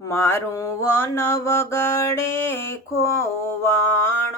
મારું વન વગડે ખોવાણું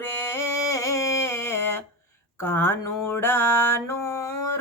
રે, કાનુડાનું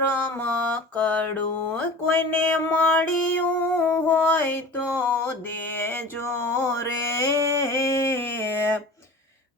રમકડું કોઈને મળ્યું હોય તો દેજો રે,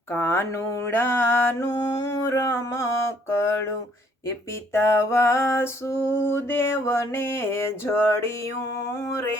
કાનુડાનું રમકડું એ પિતા વાસુદેવને જડ્યું રે,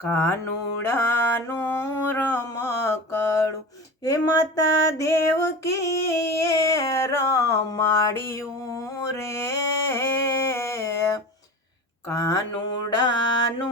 કાનુડાનું રમકડું એ માતા દેવકીએ રમાડ્યું રે, કાનુડાનું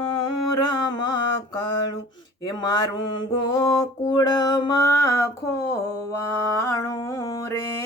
રમકડું એ મારું ગોકુળમાં ખોવાણું રે,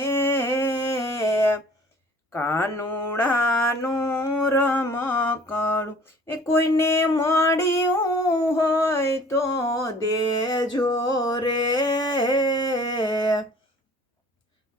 કાનુડાનું રમકડું એ કોઈને મળ્યું હોય તો દેજો રે,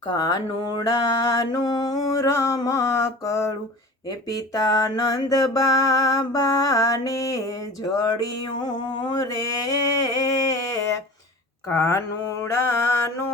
કાનુડાનું રમકડું એ પિતા નંદ બાબાને જડ્યું રે, કાનુડાનું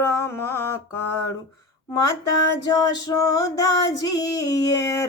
રમકડું માતા જશોદાજીએ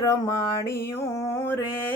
રમાડ્યું રે,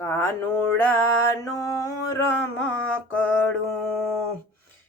કાનુડાનું રમકડું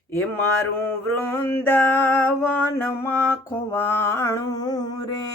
એ મારું વૃંદાવનમાં ખોવાણું રે,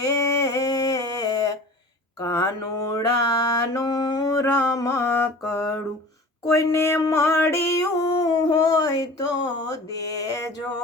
કાનુડાનું રમકડું કોઈને મળ્યું હોય તો દેજો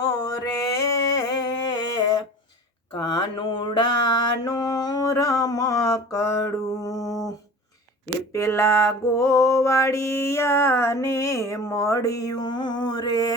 રે, કાનુડાનું રમકડું એ પેલા ગોવાળિયાને મળ્યું રે,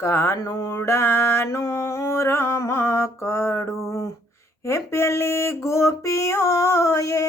કાનુડાનું રમકડું એ પેલી ગોપીઓએ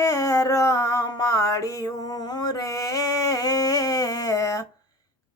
રમાડ્યું રે,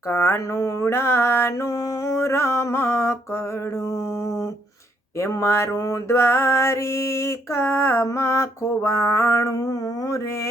કાનુડાનું રમકડું એ મારું દ્વારિકામાં ખોવાણું રે,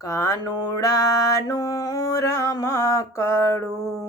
કાનુડાનું રમકડું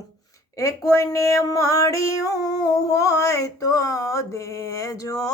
એ કોઈને મળ્યું હોય તો દેજો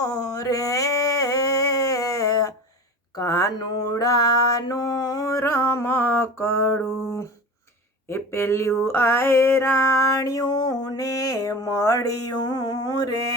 રે, કાનુડાનું રમકડું એ પેલું આયરાણ્યુંને મળ્યું રે,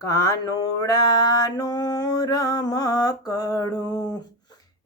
કાનુડાનું રમકડું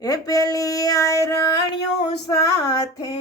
એ પેલી આયરાણ્યું સાથે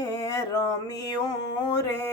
રમ્યું રે,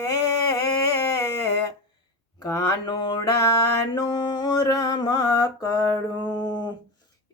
કાનુડાનું રમકડું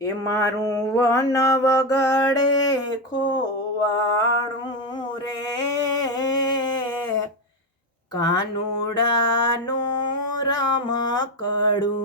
એ મારું વન વગડે ખોવાણું રે, કાનુડાનું રમકડું.